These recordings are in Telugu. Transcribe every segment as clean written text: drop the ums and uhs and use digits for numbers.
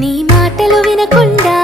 నీ మాటలు వినకుండా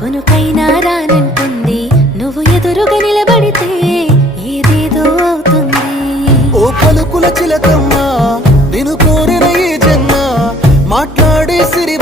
కొనుకైనా రానంటుంది, నువ్వు ఎదురుగా నిలబడితే ఏదేదో అవుతుంది. ఓ పలుకుల చిలకమ్మ, నిన్ను కోరిన ఈ జన్మ మాట్లాడే సిరి